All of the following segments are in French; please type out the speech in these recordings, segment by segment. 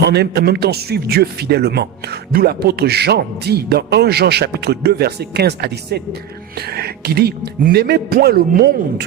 en même temps suivre Dieu fidèlement. D'où l'apôtre Jean dit dans 1 Jean chapitre 2 versets 15 à 17 qui dit: n'aimez point le monde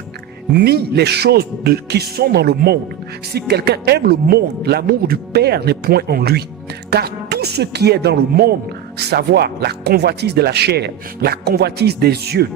ni les choses qui sont dans le monde. Si quelqu'un aime le monde, l'amour du Père n'est point en lui. Car tout ce qui est dans le monde, savoir la convoitise de la chair, la convoitise des yeux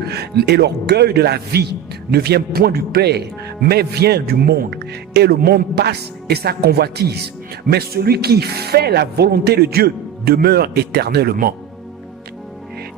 et l'orgueil de la vie, ne vient point du Père, mais vient du monde. Et le monde passe et sa convoitise. Mais celui qui fait la volonté de Dieu demeure éternellement.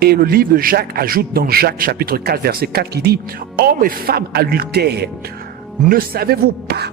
Et le livre de Jacques ajoute dans Jacques chapitre 4 verset 4 qui dit: hommes et femmes adultères, ne savez-vous pas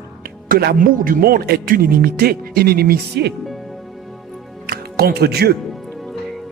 que l'amour du monde est une inimitié contre Dieu?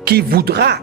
Qui voudra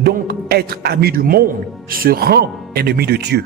donc être ami du monde se rend ennemi de Dieu.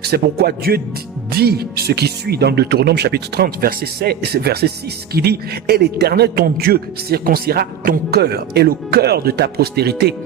C'est pourquoi Dieu dit ce qui suit dans Deutéronome chapitre 30 verset 6 qui dit: et l'Éternel ton Dieu circoncira ton cœur et le cœur de ta postérité,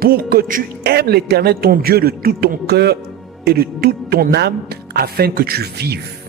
pour que tu aimes l'Éternel ton Dieu de tout ton cœur et de toute ton âme, afin que tu vives.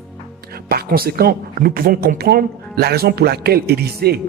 Par conséquent, nous pouvons comprendre la raison pour laquelle Élisée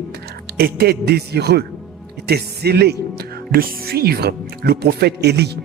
était désireux, était zélé de suivre le prophète Élie.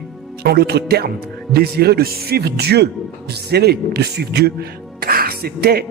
En d'autres termes, désireux de suivre Dieu, zélé de suivre Dieu, car c'était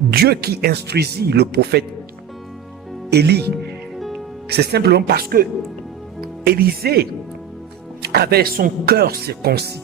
Dieu qui instruisit le prophète Élie. C'est simplement parce que Élisée avait son cœur circoncis.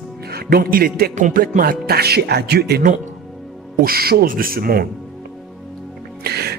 Donc il était complètement attaché à Dieu et non aux choses de ce monde.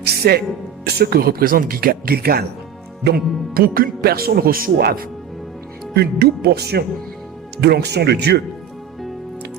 C'est ce que représente Gilgal. Donc pour qu'une personne reçoive une double portion de l'onction de Dieu,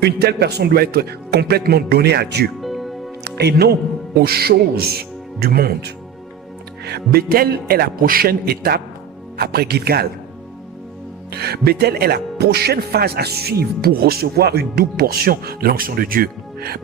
une telle personne doit être complètement donnée à Dieu et non aux choses du monde. Bethel est la prochaine étape après Gilgal. Bethel est la prochaine phase à suivre pour recevoir une double portion de l'onction de Dieu.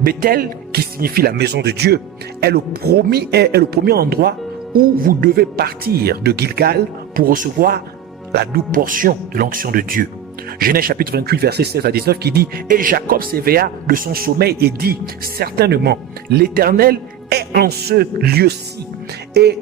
Bethel, qui signifie la maison de Dieu, est le premier endroit où vous devez partir de Gilgal pour recevoir la double portion de l'onction de Dieu. Genèse chapitre 28 verset 16 à 19 qui dit: et Jacob s'éveilla de son sommeil et dit: certainement l'Éternel est en ce lieu-ci et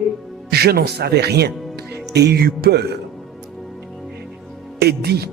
je n'en savais rien. Et il eut peur et dit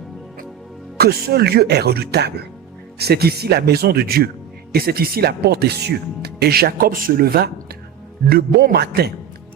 que ce lieu est redoutable. C'est ici la maison de Dieu et c'est ici la porte des cieux. Et Jacob se leva de bon matin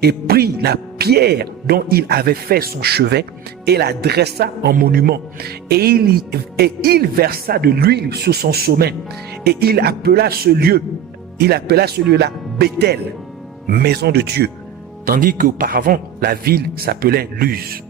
et prit la pierre dont il avait fait son chevet et la dressa en monument. Et il versa de l'huile sur son sommet. Et il appela ce lieu-là Bethel, maison de Dieu, tandis qu'auparavant la ville s'appelait Luz.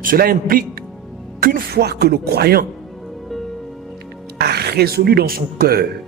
Cela implique qu'une fois que le croyant a résolu dans son cœur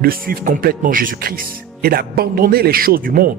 de suivre complètement Jésus-Christ et d'abandonner les choses du monde,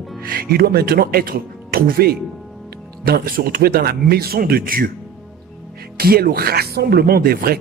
il doit maintenant se retrouver dans la maison de Dieu, qui est le rassemblement des vrais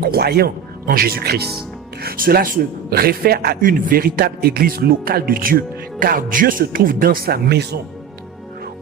croyants en Jésus-Christ. Cela se réfère à une véritable église locale de Dieu, car Dieu se trouve dans sa maison,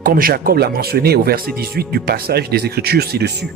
comme Jacob l'a mentionné au verset 18 du passage des Écritures ci-dessus.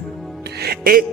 Et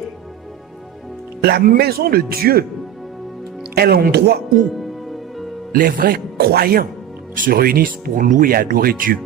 la maison de Dieu est l'endroit où les vrais croyants se réunissent pour louer et adorer Dieu.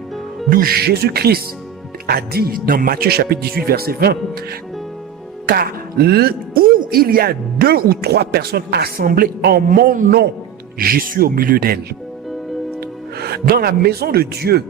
D'où Jésus-Christ a dit dans Matthieu chapitre 18 verset 20: car où il y a 2 ou 3 personnes assemblées en mon nom, j'y suis au milieu d'elles. Dans la maison de Dieu,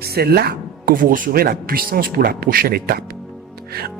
c'est là que vous recevrez la puissance pour la prochaine étape.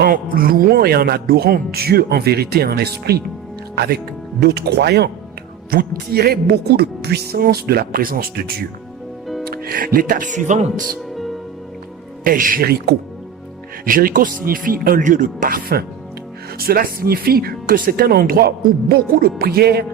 En louant et en adorant Dieu en vérité et en esprit avec d'autres croyants, vous tirez beaucoup de puissance de la présence de Dieu. L'étape suivante est Jéricho. Jéricho signifie un lieu de parfum. Cela signifie que c'est un endroit où beaucoup de prières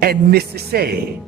est nécessaire,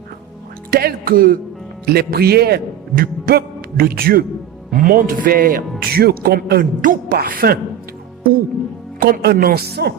tel que les prières du peuple de Dieu montent vers Dieu comme un doux parfum ou comme un encens,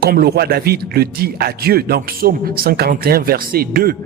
comme le roi David le dit à Dieu dans Psaume 141 verset 2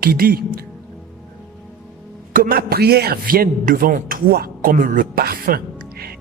qui dit: que ma prière vienne devant toi comme le parfum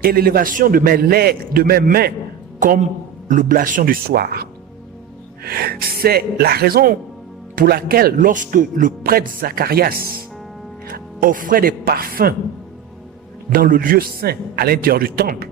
et l'élévation de mes mains comme l'oblation du soir. C'est la raison pour laquelle lorsque le prêtre Zacharias offrait des parfums dans le lieu saint à l'intérieur du temple,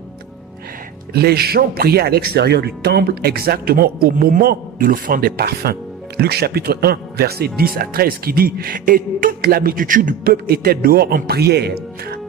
les gens priaient à l'extérieur du temple exactement au moment de l'offrande des parfums. Luc chapitre 1, versets 10 à 13 qui dit « Et toute la multitude du peuple était dehors en prière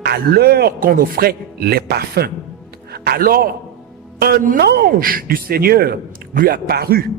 à l'heure qu'on offrait les parfums. Alors, un ange du Seigneur lui apparut,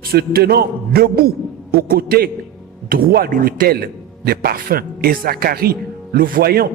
se tenant debout au côté droit de l'autel des parfums. Et Zacharie, le voyant,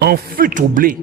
en fut troublé,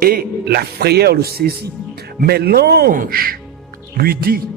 et la frayeur le saisit. Mais l'ange lui dit,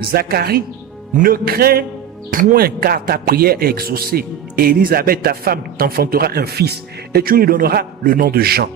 Zacharie, ne crains point, car ta prière est exaucée, et Élisabeth, ta femme, t'enfantera un fils, et tu lui donneras le nom de Jean.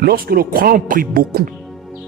Lorsque le croyant prie beaucoup,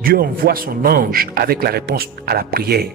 Dieu envoie son ange avec la réponse à la prière.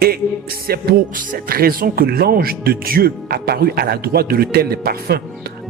Et c'est pour cette raison que l'ange de Dieu apparut à la droite de l'autel des parfums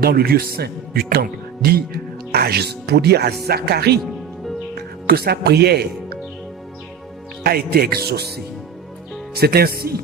dans le lieu saint du temple, pour dire à Zacharie que sa prière a été exaucée. C'est ainsi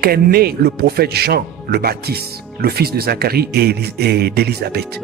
qu'est né le prophète Jean le Baptiste, le fils de Zacharie et d'Élisabeth.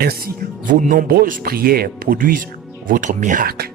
Ainsi, vos nombreuses prières produisent votre miracle.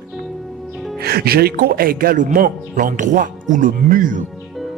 Jéricho est également l'endroit où le mur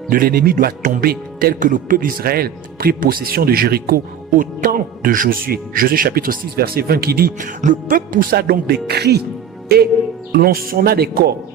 de l'ennemi doit tomber, tel que le peuple d'Israël prit possession de Jéricho au temps de Josué. Josué chapitre 6 verset 20 qui dit « Le peuple poussa donc des cris et l'on sonna des corps.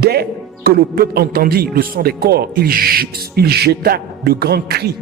Dès que le peuple entendit le son des corps, il jeta de grands cris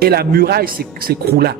et la muraille s'écroula.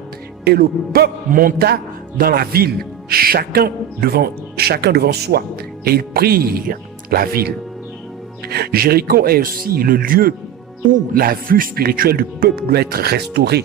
Et le peuple monta dans la ville, chacun devant soi, et ils prirent la ville. » Jéricho est aussi le lieu où la vue spirituelle du peuple doit être restaurée,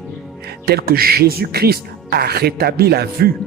tel que Jésus-Christ a rétabli la vue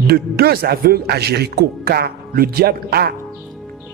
de 2 aveugles à Jéricho, car le diable a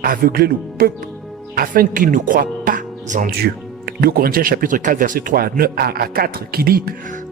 aveuglé le peuple afin qu'il ne croie pas en Dieu. 2 Corinthiens chapitre 4 verset 3 à 4 qui dit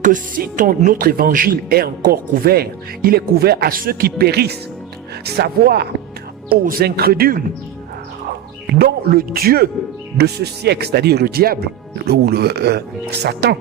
que si notre évangile est encore couvert, il est couvert à ceux qui périssent, savoir aux incrédules dont le Dieu de ce siècle, c'est-à-dire le diable ou Satan,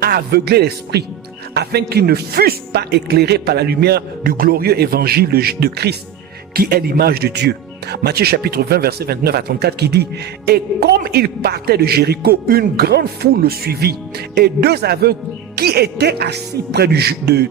a aveuglé l'esprit afin qu'ils ne fussent pas éclairés par la lumière du glorieux évangile de Christ qui est l'image de Dieu. Matthieu chapitre 20 verset 29 à 34 qui dit « Et comme il partait de Jéricho, une grande foule le suivit, et 2 aveugles qui étaient assis près du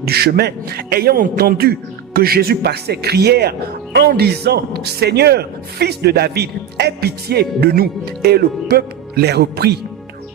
chemin, ayant entendu que Jésus passait, crièrent en disant « Seigneur, fils de David, aie pitié de nous. » Et le peuple les reprit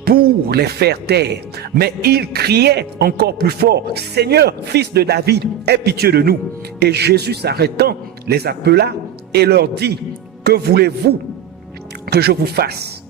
pour les faire taire. Mais ils criaient encore plus fort « Seigneur, fils de David, aie pitié de nous. » Et Jésus s'arrêtant les appela et leur dit « Que voulez-vous que je vous fasse ?»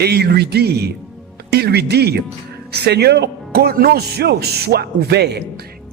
Et ils lui dirent « Seigneur, que nos yeux soient ouverts. »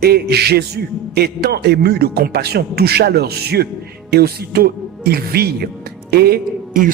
Et Jésus, étant ému de compassion, toucha leurs yeux, et aussitôt ils virent, et ils le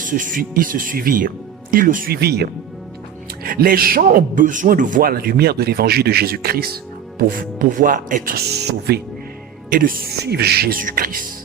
suivirent. Les gens ont besoin de voir la lumière de l'évangile de Jésus-Christ pour pouvoir être sauvés et de suivre Jésus-Christ.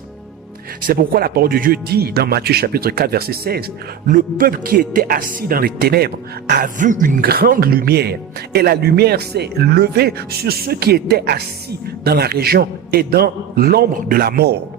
C'est pourquoi la parole de Dieu dit dans Matthieu chapitre 4 verset 16, « Le peuple qui était assis dans les ténèbres a vu une grande lumière, et la lumière s'est levée sur ceux qui étaient assis dans la région et dans l'ombre de la mort. »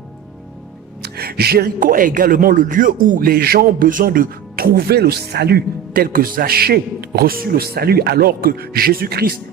Jéricho est également le lieu où les gens ont besoin de trouver le salut, tel que Zachée reçut le salut alors que Jésus-Christ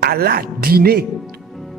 alla dîner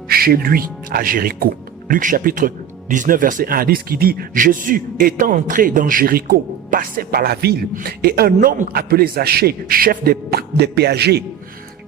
chez lui à Jéricho. Luc chapitre 19 verset 1 à 10 qui dit « Jésus étant entré dans Jéricho, passait par la ville, et un homme appelé Zachée, chef des péagers,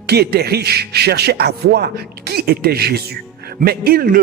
qui était riche, cherchait à voir qui était Jésus. Mais il ne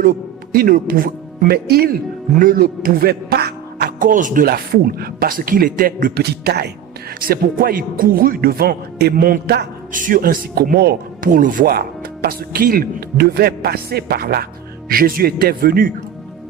le pouvait pas à cause de la foule, parce qu'il était de petite taille. C'est pourquoi il courut devant et monta sur un sycomore pour le voir, parce qu'il devait passer par là. Jésus était venu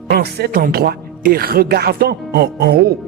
en cet endroit et regardant en haut,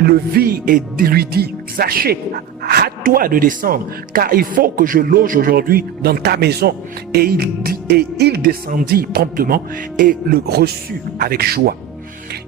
le vit et lui dit « Zachée, hâte-toi de descendre, car il faut que je loge aujourd'hui dans ta maison. » Et il descendit promptement et le reçut avec joie.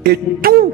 Et tous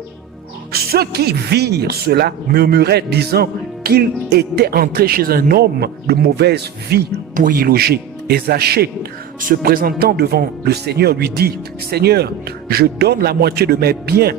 ceux qui virent cela murmuraient, disant « qu'il était entré chez un homme de mauvaise vie pour y loger. Et Zachée, se présentant devant le Seigneur, lui dit, « Seigneur, je donne la moitié de mes biens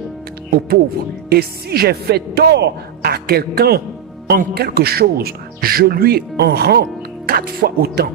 aux pauvres. Et si j'ai fait tort à quelqu'un en quelque chose, je lui en rends 4 fois autant. »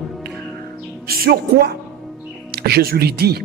Sur quoi Jésus lui dit,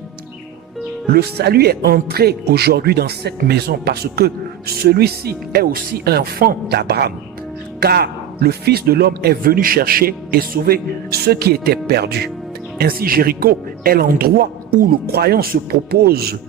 « Le salut est entré aujourd'hui dans cette maison parce que celui-ci est aussi un enfant d'Abraham. Car le Fils de l'homme est venu chercher et sauver ceux qui étaient perdus. Ainsi, Jéricho est l'endroit où le croyant se propose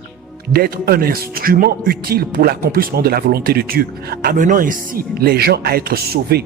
d'être un instrument utile pour l'accomplissement de la volonté de Dieu, amenant ainsi les gens à être sauvés.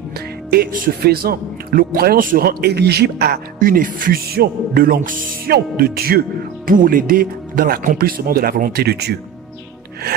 Et ce faisant, le croyant se rend éligible à une effusion de l'onction de Dieu pour l'aider dans l'accomplissement de la volonté de Dieu.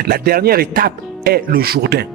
La dernière étape est le Jourdain.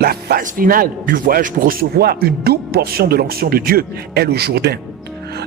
La phase finale du voyage pour recevoir une double portion de l'onction de Dieu est le Jourdain.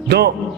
Dans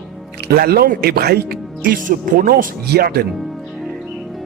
la langue hébraïque, il se prononce Yarden,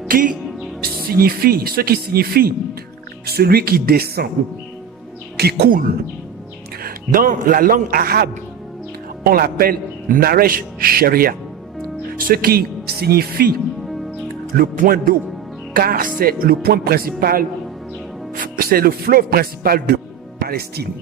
qui signifie celui qui descend ou qui coule. Dans la langue arabe, on l'appelle Naresh Sheria, ce qui signifie le point d'eau, car c'est le point principal, c'est le fleuve principal de Palestine.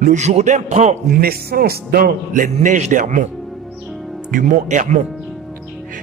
Le Jourdain prend naissance dans les neiges d'Hermon, du mont Hermon,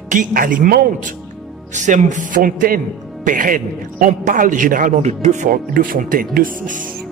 qui alimente ces fontaines pérennes. On parle généralement de deux fontaines, deux sources.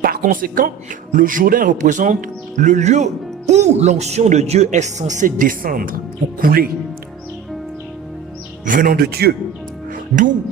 Par conséquent, le Jourdain représente le lieu où l'onction de Dieu est censée descendre ou couler, venant de Dieu, d'où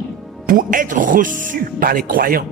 pour être reçu par les croyants.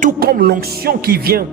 Tout comme l'onction qui vient,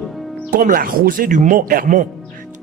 comme la rosée du mont Hermon,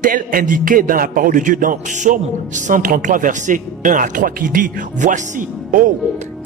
tel indiqué dans la parole de Dieu dans Psaume 133, versets 1 à 3, qui dit, « Voici, oh,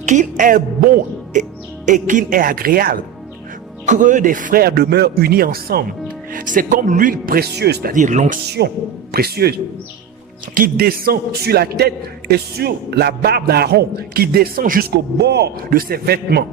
qu'il est bon et qu'il est agréable, que des frères demeurent unis ensemble. » C'est comme l'huile précieuse, c'est-à-dire l'onction précieuse, qui descend sur la tête et sur la barbe d'Aaron, qui descend jusqu'au bord de ses vêtements.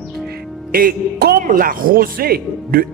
Et comme la rosée de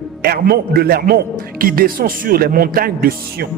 l'Hermon qui descend sur les montagnes de Sion.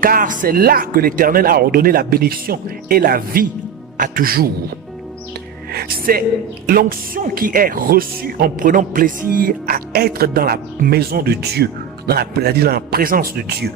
Car c'est là que l'Éternel a ordonné la bénédiction et la vie à toujours. C'est l'onction qui est reçue en prenant plaisir à être dans la maison de Dieu, dans la présence de Dieu.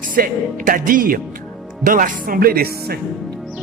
C'est-à-dire dans l'assemblée des saints,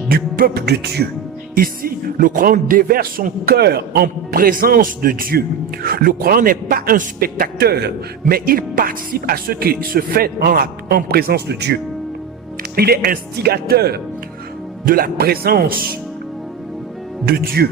du peuple de Dieu. Ici, le croyant déverse son cœur en présence de Dieu. Le croyant n'est pas un spectateur, mais il participe à ce qui se fait en présence de Dieu. Il est instigateur de la présence de Dieu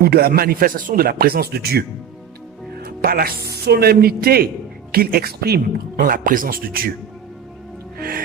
ou de la manifestation de la présence de Dieu par la solennité qu'il exprime en la présence de Dieu.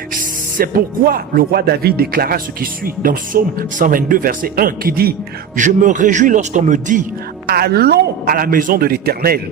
C'est pourquoi le roi David déclara ce qui suit dans Psaume 122 verset 1 qui dit « Je me réjouis lorsqu'on me dit « Allons à la maison de l'Éternel ».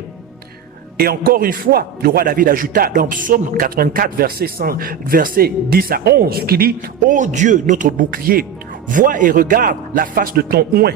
Et encore une fois, le roi David ajouta dans Psaume 84 verset 10 à 11 qui dit « Ô Dieu, notre bouclier, vois et regarde la face de ton oint,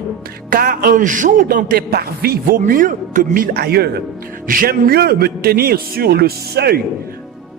car un jour dans tes parvis vaut mieux que 1000 ailleurs. J'aime mieux me tenir sur le seuil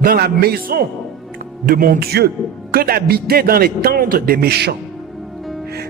dans la maison de mon Dieu que d'habiter dans les tentes des méchants. »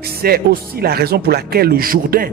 C'est aussi la raison pour laquelle le Jourdain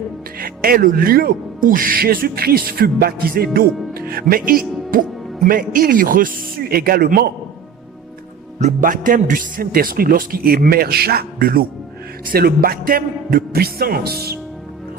est le lieu où Jésus-Christ fut baptisé d'eau. Mais il y reçut également le baptême du Saint-Esprit lorsqu'il émergea de l'eau. C'est le baptême de puissance.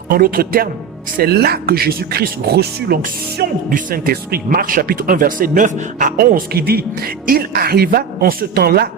En d'autres termes, c'est là que Jésus-Christ reçut l'onction du Saint-Esprit. Marc chapitre 1 verset 9 à 11 qui dit « Il arriva en ce temps-là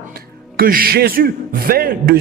que Jésus vint de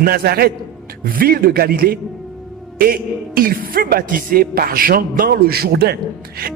Nazareth, ville de Galilée, et il fut baptisé par Jean dans le Jourdain.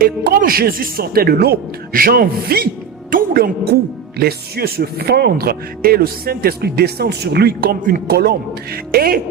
Et comme Jésus sortait de l'eau, Jean vit tout d'un coup les cieux se fendre et le Saint-Esprit descendre sur lui comme une colombe. Et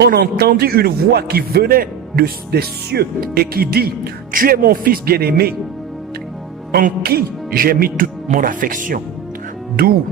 on entendit une voix qui venait des cieux et qui dit « Tu es mon fils bien-aimé, en qui j'ai mis toute mon affection. » D'où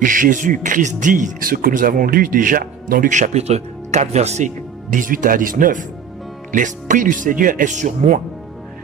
Jésus-Christ dit ce que nous avons lu déjà dans Luc chapitre 4 verset 18 à 19. « L'Esprit du Seigneur est sur moi.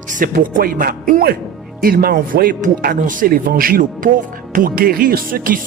C'est pourquoi il m'a oint. il m'a envoyé pour annoncer l'évangile aux pauvres, pour guérir ceux qui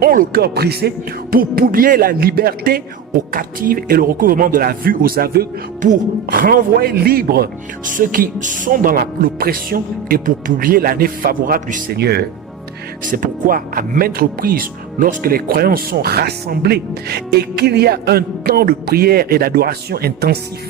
ont le cœur brisé, pour publier la liberté aux captifs et le recouvrement de la vue aux aveugles, pour renvoyer libres ceux qui sont dans l'oppression et pour publier l'année favorable du Seigneur. C'est pourquoi, à maintes reprises, lorsque les croyants sont rassemblés et qu'il y a un temps de prière et d'adoration intensif,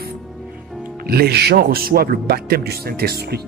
les gens reçoivent le baptême du Saint-Esprit,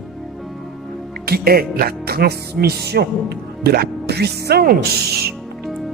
qui est la transmission de la puissance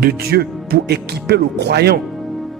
de Dieu pour équiper le croyant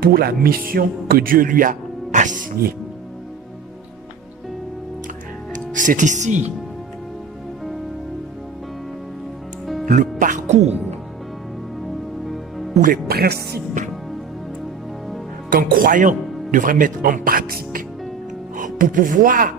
pour la mission que Dieu lui a assignée. C'est ici le parcours ou les principes qu'un croyant devrait mettre en pratique pour pouvoir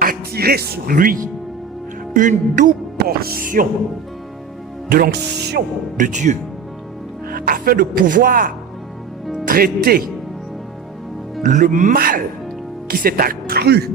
attirer sur lui une double portion de l'onction de Dieu afin de pouvoir traiter le mal qui s'est accru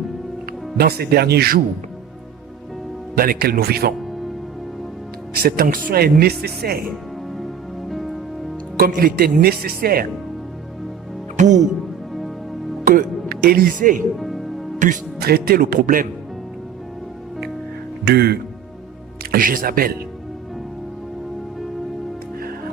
dans ces derniers jours dans lesquels nous vivons. Cette onction est nécessaire, comme il était nécessaire pour que Élisée puisse traiter le problème de Jézabel.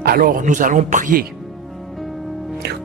Alors nous allons prier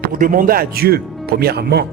pour demander à Dieu, premièrement,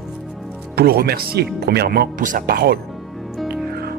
pour le remercier, premièrement, pour sa parole.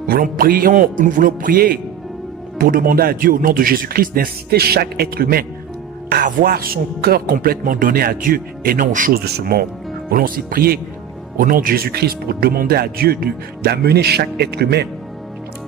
Nous voulons prier pour demander à Dieu, au nom de Jésus-Christ, d'inciter chaque être humain à avoir son cœur complètement donné à Dieu et non aux choses de ce monde. Nous voulons aussi prier au nom de Jésus-Christ pour demander à Dieu d'amener chaque être humain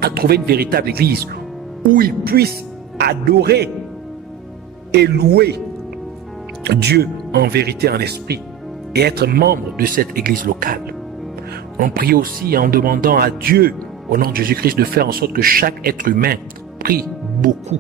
à trouver une véritable église où il puisse adorer et louer Dieu en vérité, en esprit, et être membre de cette église locale. On prie aussi en demandant à Dieu, au nom de Jésus-Christ, de faire en sorte que chaque être humain prie beaucoup.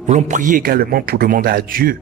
Nous voulons prier également pour demander à Dieu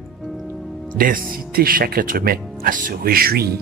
d'inciter chaque être humain à se réjouir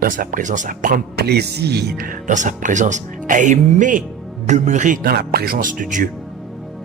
dans sa présence, à prendre plaisir dans sa présence, à aimer demeurer dans la présence de Dieu.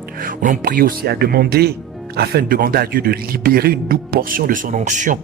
Nous voulons prier aussi afin de demander à Dieu de libérer une double portion de son onction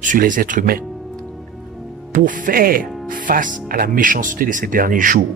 sur les êtres humains pour faire face à la méchanceté de ces derniers jours.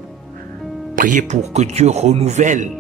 Priez pour que Dieu renouvelle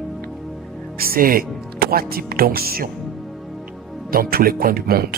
ces 3 types d'onction dans tous les coins du monde.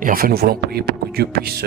Et enfin, nous voulons prier pour que Dieu puisse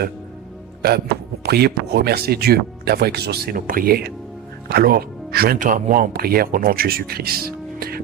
prier pour remercier Dieu d'avoir exaucé nos prières. Alors, joins-toi à moi en prière au nom de Jésus-Christ.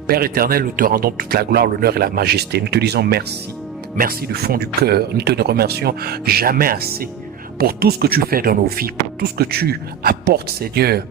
Père éternel, nous te rendons toute la gloire, l'honneur et la majesté. Nous te disons merci. Merci du fond du cœur. Nous te remercions jamais assez pour tout ce que tu fais dans nos vies, pour tout ce que tu apportes, Seigneur,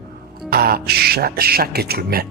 à chaque être humain.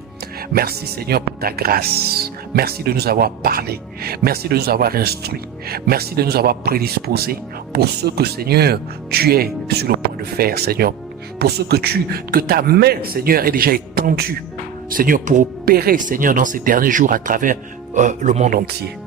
Merci, Seigneur, pour ta grâce. Merci de nous avoir parlé. Merci de nous avoir instruits. Merci de nous avoir prédisposés pour ce que, Seigneur, tu es sur le point de faire, Seigneur. Pour ce que ta main, Seigneur, est déjà étendue, Seigneur, pour opérer, Seigneur, dans ces derniers jours à travers le monde entier.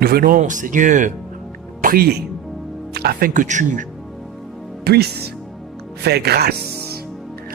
Nous venons, Seigneur, prier afin que tu puisses faire grâce,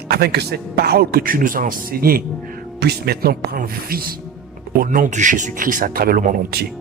afin que cette parole que tu nous as enseignée puisse maintenant prendre vie au nom de Jésus-Christ à travers le monde entier.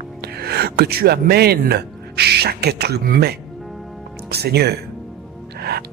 Que tu amènes chaque être humain, Seigneur,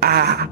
à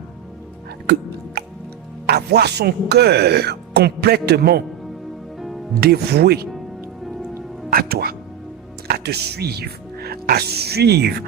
avoir son cœur complètement dévoué à toi, à te suivre, à suivre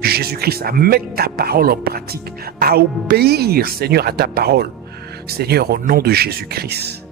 Jésus-Christ, à mettre ta parole en pratique, à obéir, Seigneur, à ta parole. Seigneur, au nom de Jésus-Christ,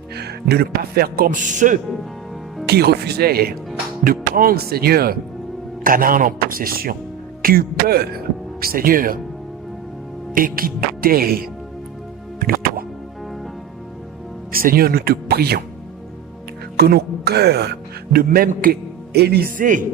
de ne pas faire comme ceux qui refusaient de prendre, Seigneur, Canaan en possession, qui eut peur, Seigneur, et qui doutaient de toi. Seigneur, nous te prions que nos cœurs, de même que Élisée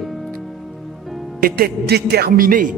était déterminé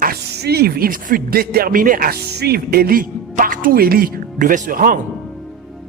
à suivre, il fut déterminé à suivre Élie partout où Élie devait se rendre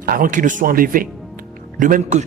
avant qu'il ne soit enlevé. De même que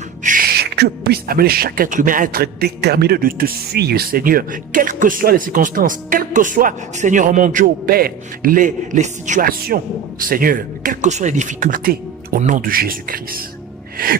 tu puisses amener chaque être humain à être déterminé de te suivre, Seigneur, quelles que soient les circonstances, quelles que soient, Seigneur, mon Dieu, au Père, les situations, Seigneur, quelles que soient les difficultés, au nom de Jésus-Christ.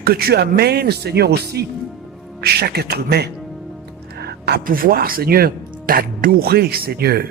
Que tu amènes, Seigneur, aussi chaque être humain à pouvoir, Seigneur, t'adorer, Seigneur,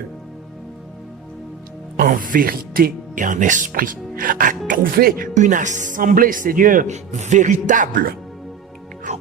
en vérité et en esprit, à trouver une assemblée, Seigneur, véritable,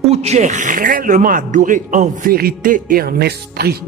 où tu es réellement adoré en vérité et en esprit,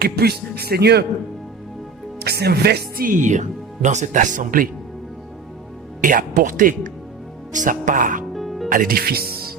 qui puisse, Seigneur, s'investir dans cette assemblée et apporter sa part à l'édifice.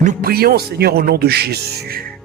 Nous prions, Seigneur, au nom de Jésus,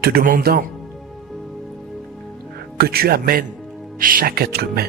te demandant que tu amènes chaque être humain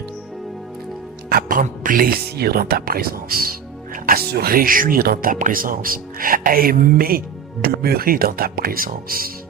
à prendre plaisir dans ta présence, à se réjouir dans ta présence, à aimer demeurer dans ta présence.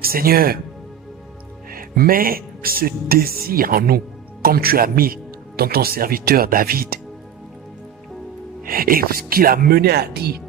Seigneur, mets ce désir en nous, comme tu as mis dans ton serviteur David, et ce qu'il a mené à dire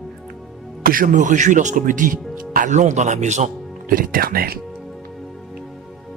que je me réjouis lorsqu'on me dit allons dans la maison de l'Éternel.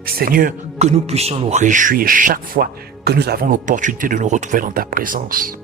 Seigneur, que nous puissions nous réjouir chaque fois que nous avons l'opportunité de nous retrouver dans ta présence.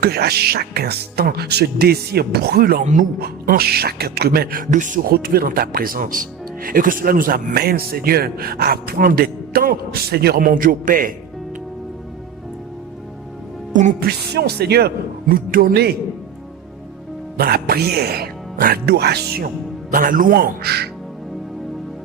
Que à chaque instant, ce désir brûle en nous, en chaque être humain, de se retrouver dans ta présence. Et que cela nous amène, Seigneur, à prendre des temps, Seigneur mon Dieu Père, où nous puissions, Seigneur, nous donner dans la prière, dans l'adoration, dans la louange,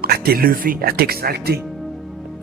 à t'élever, à t'exalter,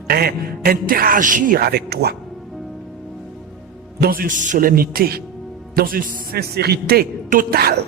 à interagir avec toi, dans une solennité, dans une sincérité totale,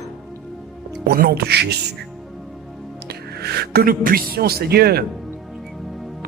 au nom de Jésus. Que nous puissions, Seigneur,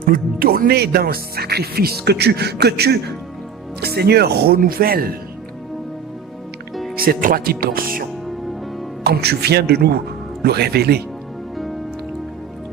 nous donner dans le sacrifice, que tu, Seigneur, renouvelles ces trois types d'onction, comme tu viens de nous le révéler.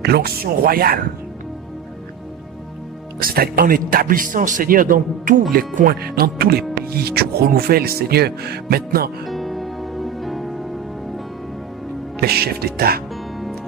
L'onction royale, c'est-à-dire en établissant, Seigneur, dans tous les coins, dans tous les pays, tu renouvelles, Seigneur, maintenant, les chefs d'État,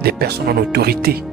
les personnes en autorité,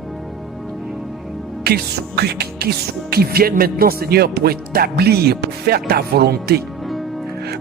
qui viennent maintenant, Seigneur, pour établir, pour faire ta volonté.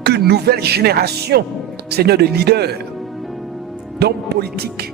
Qu'une nouvelle génération, Seigneur, de leaders, d'hommes politiques,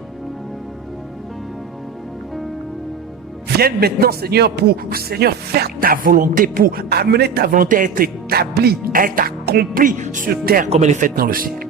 viennent maintenant, Seigneur, pour, Seigneur, faire ta volonté, pour amener ta volonté à être établie, à être accomplie sur terre comme elle est faite dans le ciel.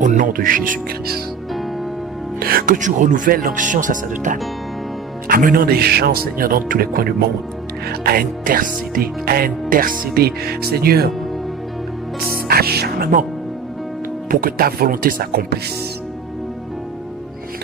Au nom de Jésus-Christ. Que tu renouvelles l'onction sacerdotale, amenant des gens, Seigneur, dans tous les coins du monde, à intercéder, Seigneur, acharnement, pour que ta volonté s'accomplisse.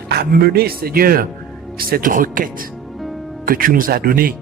Amener, Seigneur, cette requête que tu nous as donnée,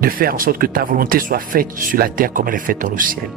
de faire en sorte que ta volonté soit faite sur la terre comme elle est faite dans le ciel.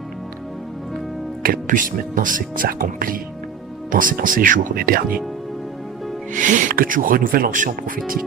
Qu'elle puisse maintenant s'accomplir dans ces jours les derniers. Que tu renouvelles l'onction prophétique,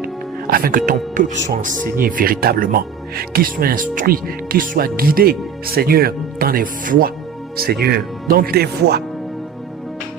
afin que ton peuple soit enseigné véritablement, qu'il soit instruit, qu'il soit guidé, Seigneur, dans les voies, Seigneur, dans tes voies,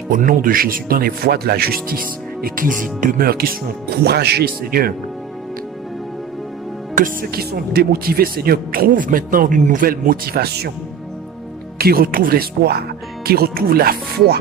au nom de Jésus, dans les voies de la justice, et qu'ils y demeurent, qu'ils soient encouragés, Seigneur. Que ceux qui sont démotivés, Seigneur, trouvent maintenant une nouvelle motivation, qu'ils retrouvent l'espoir, qu'ils retrouvent la foi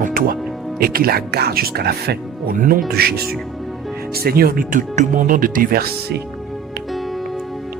en toi, et qu'ils la gardent jusqu'à la fin, au nom de Jésus. Seigneur, nous te demandons de déverser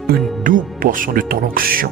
une double portion de ton onction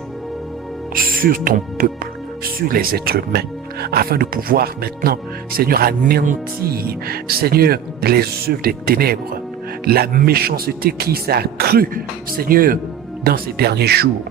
sur ton peuple, sur les êtres humains, afin de pouvoir maintenant, Seigneur, anéantir, Seigneur, les œuvres des ténèbres, la méchanceté qui s'est accrue, Seigneur, dans ces derniers jours.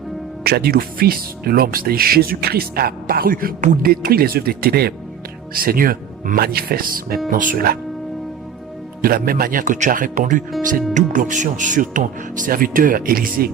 Tu as dit le Fils de l'homme, c'est-à-dire Jésus-Christ, a apparu pour détruire les œuvres des ténèbres. Seigneur, manifeste maintenant cela. De la même manière que tu as répandu cette double onction sur ton serviteur Élisée,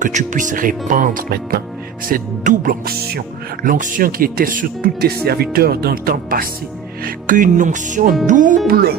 que tu puisses répandre maintenant cette double onction, l'onction qui était sur tous tes serviteurs dans le temps passé, qu'une onction double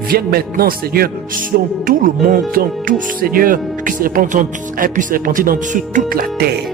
vienne maintenant, Seigneur, dans tout le monde, dans tout, Seigneur, qui se répand, elle puisse répandre sur toute la terre,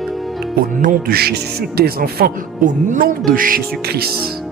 au nom de Jésus, sur tes enfants, au nom de Jésus-Christ.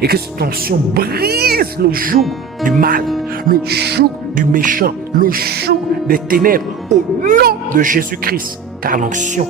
Et que cette onction brise le joug du mal, le joug du méchant, le joug des ténèbres, au nom de Jésus-Christ. car l'onction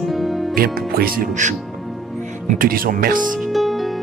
vient pour briser le joug. Nous te disons merci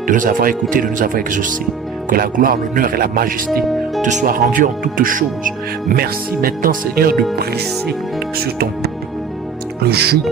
de nous avoir écoutés, de nous avoir exaucés. Que la gloire, l'honneur et la majesté te soient rendues en toutes choses. Merci maintenant, Seigneur, de briser sur ton peuple le joug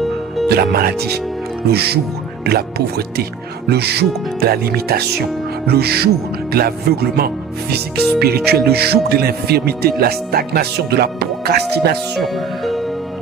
de la maladie, le joug de la pauvreté, le joug de la limitation, le joug de l'aveuglement physique, spirituel, le joug de l'infirmité, de la stagnation, de la procrastination,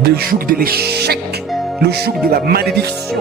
le joug de l'échec, le joug de la malédiction.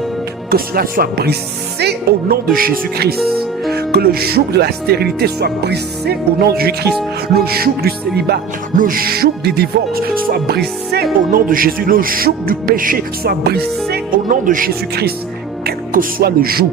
Que cela soit brisé au nom de Jésus-Christ. Que le joug de la stérilité soit brisé au nom de Jésus-Christ. Le joug du célibat, le joug des divorces soit brisé au nom de Jésus. Le joug du péché soit brisé au nom de Jésus-Christ. Quel que soit le joug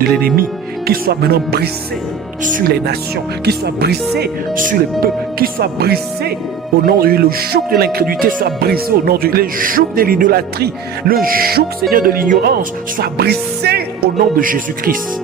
de l'ennemi, qu'il soit maintenant brisé sur les nations, qu'il soit brisé sur les peuples, qu'il soit brisé au nom de Dieu. Le joug de l'incrédulité soit brisé au nom de Dieu. Le joug de l'idolâtrie, le joug, Seigneur, de l'ignorance soit brisé au nom de Jésus-Christ.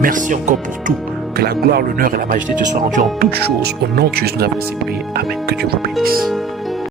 Merci encore pour tout. Que la gloire, l'honneur et la majesté te soient rendues en toutes choses. Au nom de Jésus, nous avons ainsi prié. Amen. Que Dieu vous bénisse.